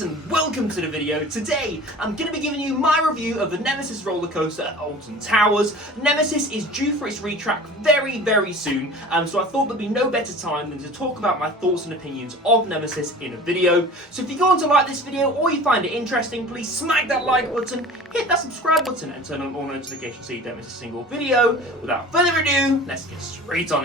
guys, and welcome to the video. Today I'm going to be giving you my review of the Nemesis Roller Coaster at Alton Towers. Nemesis is due for its retrack very soon, so I thought there'd be no better time than to talk about my thoughts and opinions of Nemesis in a video. So if you're going to like this video or you find it interesting, please smack that like button, hit that subscribe button and turn on all notifications so you don't miss a single video. Without further ado, let's get straight on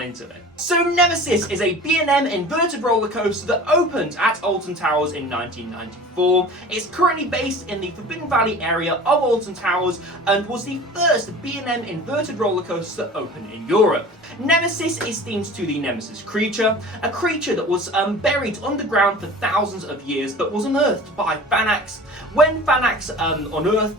into it. So Nemesis is a B&M inverted roller coaster that opened at Alton Towers in 1994. It's currently based in the Forbidden Valley area of Alton Towers and was the first B&M inverted roller coaster to open in Europe. Nemesis is themed to the Nemesis creature, a creature that was buried underground for thousands of years but was unearthed by Fanax. When Fanax unearthed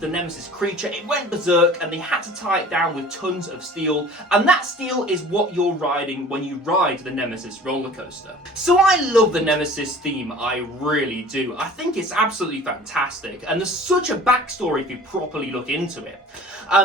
the Nemesis creature, it went berserk and they had to tie it down with tons of steel, and that steel is what you're riding when you ride the Nemesis roller coaster. So I love the Nemesis theme, I really do. I think it's absolutely fantastic, and there's such a backstory if you properly look into it.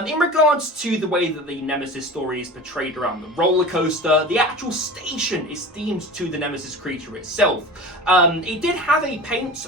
In regards to the way that the Nemesis story is portrayed around the roller coaster, the actual station is themed to the Nemesis creature itself. It did have a paint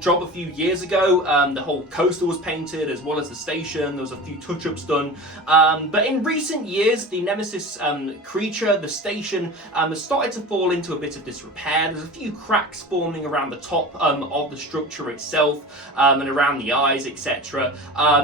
job a few years ago. The whole coaster was painted as well as the station. There was a few touch-ups done. But in recent years, the Nemesis creature, the station, has started to fall into a bit of disrepair. There's a few cracks forming around the top of the structure itself and around the eyes, etc.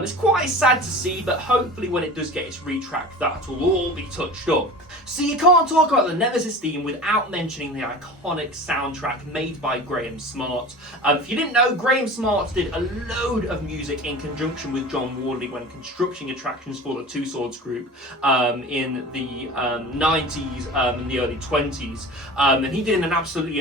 It's quite sad to see, but hopefully when it does get its retrack, that will all be touched up. So you can't talk about the Nemesis theme without mentioning the iconic soundtrack made by Graham Smart. If you didn't know, Graham Smart did a load of music in conjunction with John Wardley when constructing attractions for the Two Swords group in the 90s and the early 20s. And he did an absolutely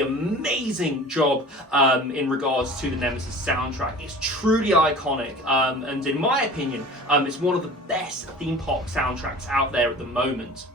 amazing job in regards to the Nemesis soundtrack. It's truly iconic, and in my opinion, it's one of the best theme park soundtracks out there at the moment.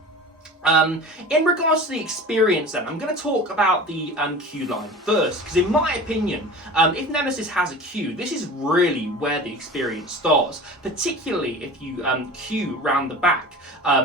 In regards to the experience then, I'm going to talk about the queue line first, because in my opinion, if Nemesis has a queue, this is really where the experience starts, particularly if you queue round the back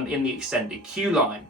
in the extended queue line.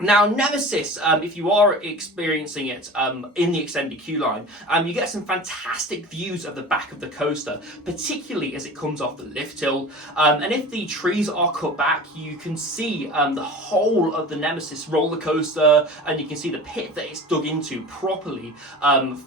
Now, Nemesis, if you are experiencing it in the extended queue line, you get some fantastic views of the back of the coaster, particularly as it comes off the lift hill. And if the trees are cut back, you can see the whole of the Nemesis roller coaster, and you can see the pit that it's dug into properly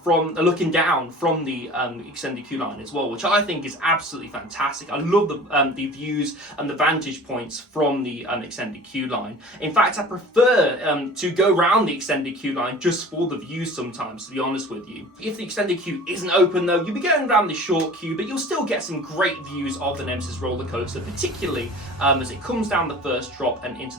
from looking down from the extended queue line as well, which I think is absolutely fantastic. I love the views and the vantage points from the extended queue line. In fact, I prefer to go round the extended queue line just for the views sometimes, to be honest with you. If the extended queue isn't open though, you'll be going around the short queue, but you'll still get some great views of the Nemesis roller coaster, particularly as it comes down the first drop and into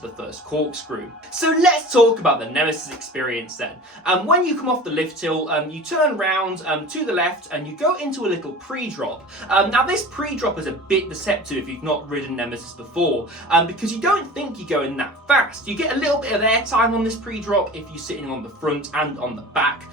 the first corkscrew. So let's talk about the Nemesis experience then. When you come off the lift hill, you turn round to the left and you go into a little pre-drop. Now this pre-drop is a bit deceptive if you've not ridden Nemesis before, because you don't think you're going that fast. You get a little bit of airtime on this pre-drop if you're sitting on the front and on the back.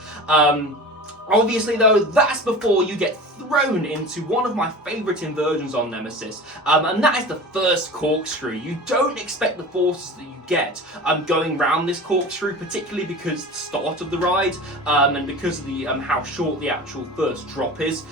Obviously though, that's before you get thrown into one of my favourite inversions on Nemesis, and that is the first corkscrew. You don't expect the forces that you get going round this corkscrew, particularly because the start of the ride and because of the how short the actual first drop is.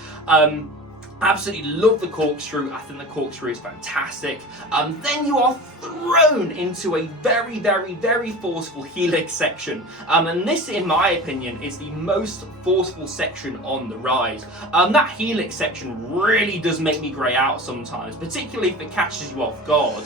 Absolutely love the corkscrew. I think the corkscrew is fantastic. Then you are thrown into a very forceful helix section, and this, in my opinion, is the most forceful section on the ride. That helix section really does make me grey out sometimes, particularly if it catches you off guard.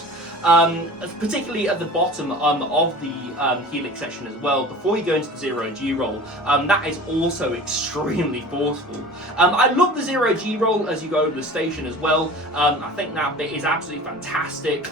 Particularly at the bottom of the helix section as well, before you go into the zero-G roll. That is also extremely forceful. I love the zero-G roll as you go over the station as well. I think that bit is absolutely fantastic.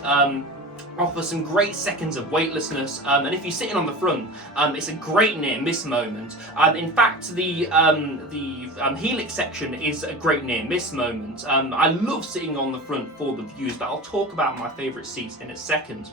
Offers some great seconds of weightlessness, and if you're sitting on the front, it's a great near miss moment. In fact, the helix section is a great near miss moment. I love sitting on the front for the views, but I'll talk about my favourite seats in a second.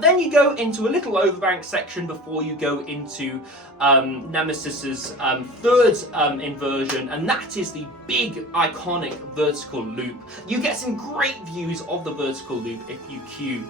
Then you go into a little overbank section before you go into Nemesis's third inversion, and that is the big iconic vertical loop. You get some great views of the vertical loop if you queue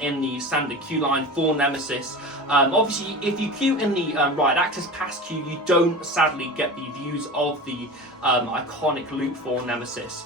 in the standard queue line for Nemesis. Obviously, if you queue in the ride access pass queue, you don't sadly get the views of the iconic loop for Nemesis.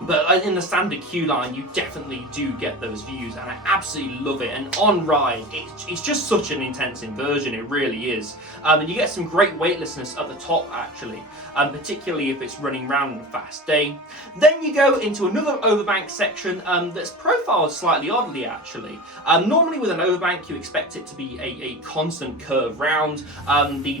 But in the standard queue line, you definitely do get those views, and I absolutely love it. And on ride, it's just such an intense inversion, it really is. And you get some great weightlessness at the top, actually, particularly if it's running round on a fast day. Then you go into another overbank section that's profiled slightly oddly, actually. Normally with an overbank, you expect it to be a constant curve round. The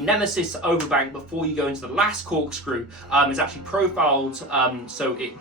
Nemesis overbank, before you go into the last corkscrew, is actually profiled so it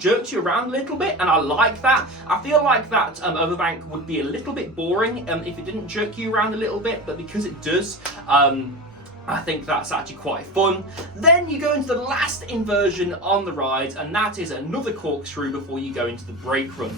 jerks you around a little bit, and I like that. I feel like that overbank would be a little bit boring if it didn't jerk you around a little bit, but because it does, I think that's actually quite fun. Then you go into the last inversion on the ride, and that is another corkscrew before you go into the brake run.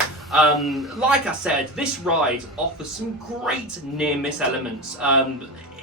Like I said, this ride offers some great near-miss elements.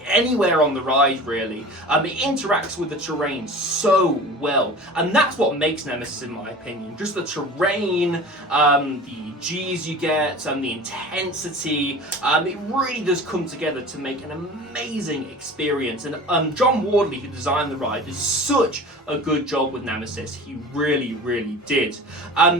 Anywhere on the ride, really. It interacts with the terrain so well, and that's what makes Nemesis, in my opinion. Just the terrain, the G's you get, the intensity. It really does come together to make an amazing experience. And John Wardley, who designed the ride, did such a good job with Nemesis. He really, really did.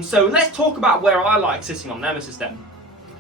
So let's talk about where I like sitting on Nemesis then.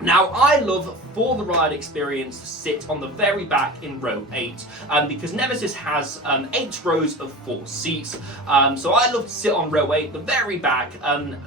Now, I love, for the ride experience, to sit on the very back in row 8, because Nemesis has 8 rows of 4 seats, so I love to sit on row 8, the very back,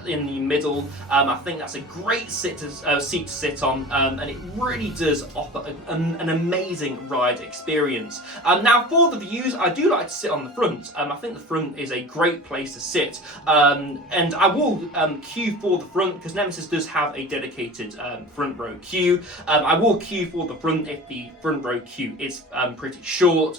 in the middle. I think that's a great seat to sit on, and it really does offer an amazing ride experience. Now, for the views, I do like to sit on the front. I think the front is a great place to sit, and I will queue for the front, because Nemesis does have a dedicated front row queue. I will queue for the front if the front row queue is pretty short,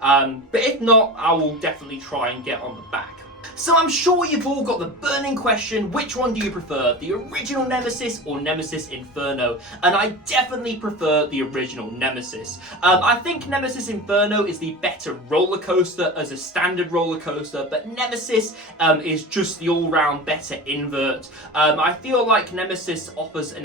but if not, I will definitely try and get on the back. So I'm sure you've all got the burning question, which one do you prefer, the original Nemesis or Nemesis Inferno? And I definitely prefer the original Nemesis. I think Nemesis Inferno is the better roller coaster as a standard roller coaster, but Nemesis is just the all-round better invert. I feel like Nemesis offers an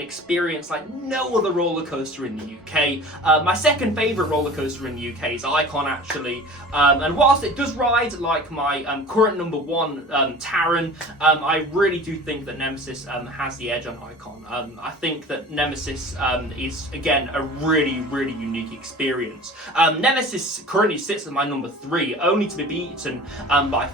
experience like no other roller coaster in the UK. My second favourite roller coaster in the UK is Icon, actually, and whilst it does ride like my current number 1, Taron, I really do think that Nemesis has the edge on Icon. I think that Nemesis is, again, a really, really unique experience. Nemesis currently sits at my number 3, only to be beaten by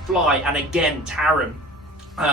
Fly and, again, Taron.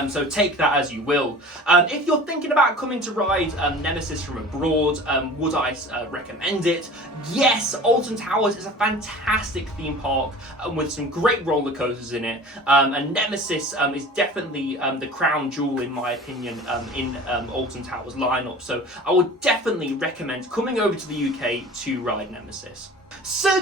So take that as you will. If you're thinking about coming to ride Nemesis from abroad, would I recommend it? Yes, Alton Towers is a fantastic theme park with some great roller coasters in it, and Nemesis is definitely the crown jewel, in my opinion, in Alton Towers lineup. So I would definitely recommend coming over to the UK to ride Nemesis. So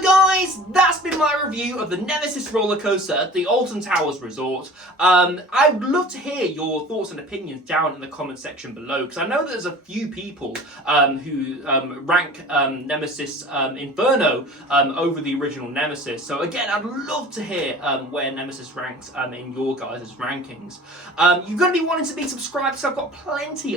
guys, that's been my review of the Nemesis roller coaster at the Alton Towers Resort. I would love to hear your thoughts and opinions down in the comment section below, because I know there's a few people who rank Nemesis Inferno over the original Nemesis. So again, I'd love to hear where Nemesis ranks in your guys' rankings. You're going to be wanting to be subscribed, so I've got plenty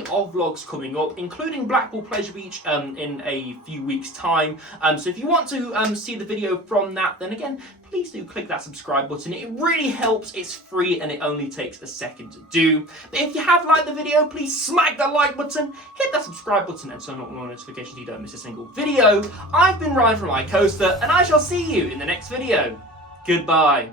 of vlogs coming up, including Blackpool Pleasure Beach in a few weeks' time. So if you want to see the video from that, then again, please do click that subscribe button. It really helps, it's free, and it only takes a second to do. But if you have liked the video, please smack that like button, hit that subscribe button, and turn on all notifications so you don't miss a single video. I've been Ryan from iCoaster, and I shall see you in the next video. Goodbye.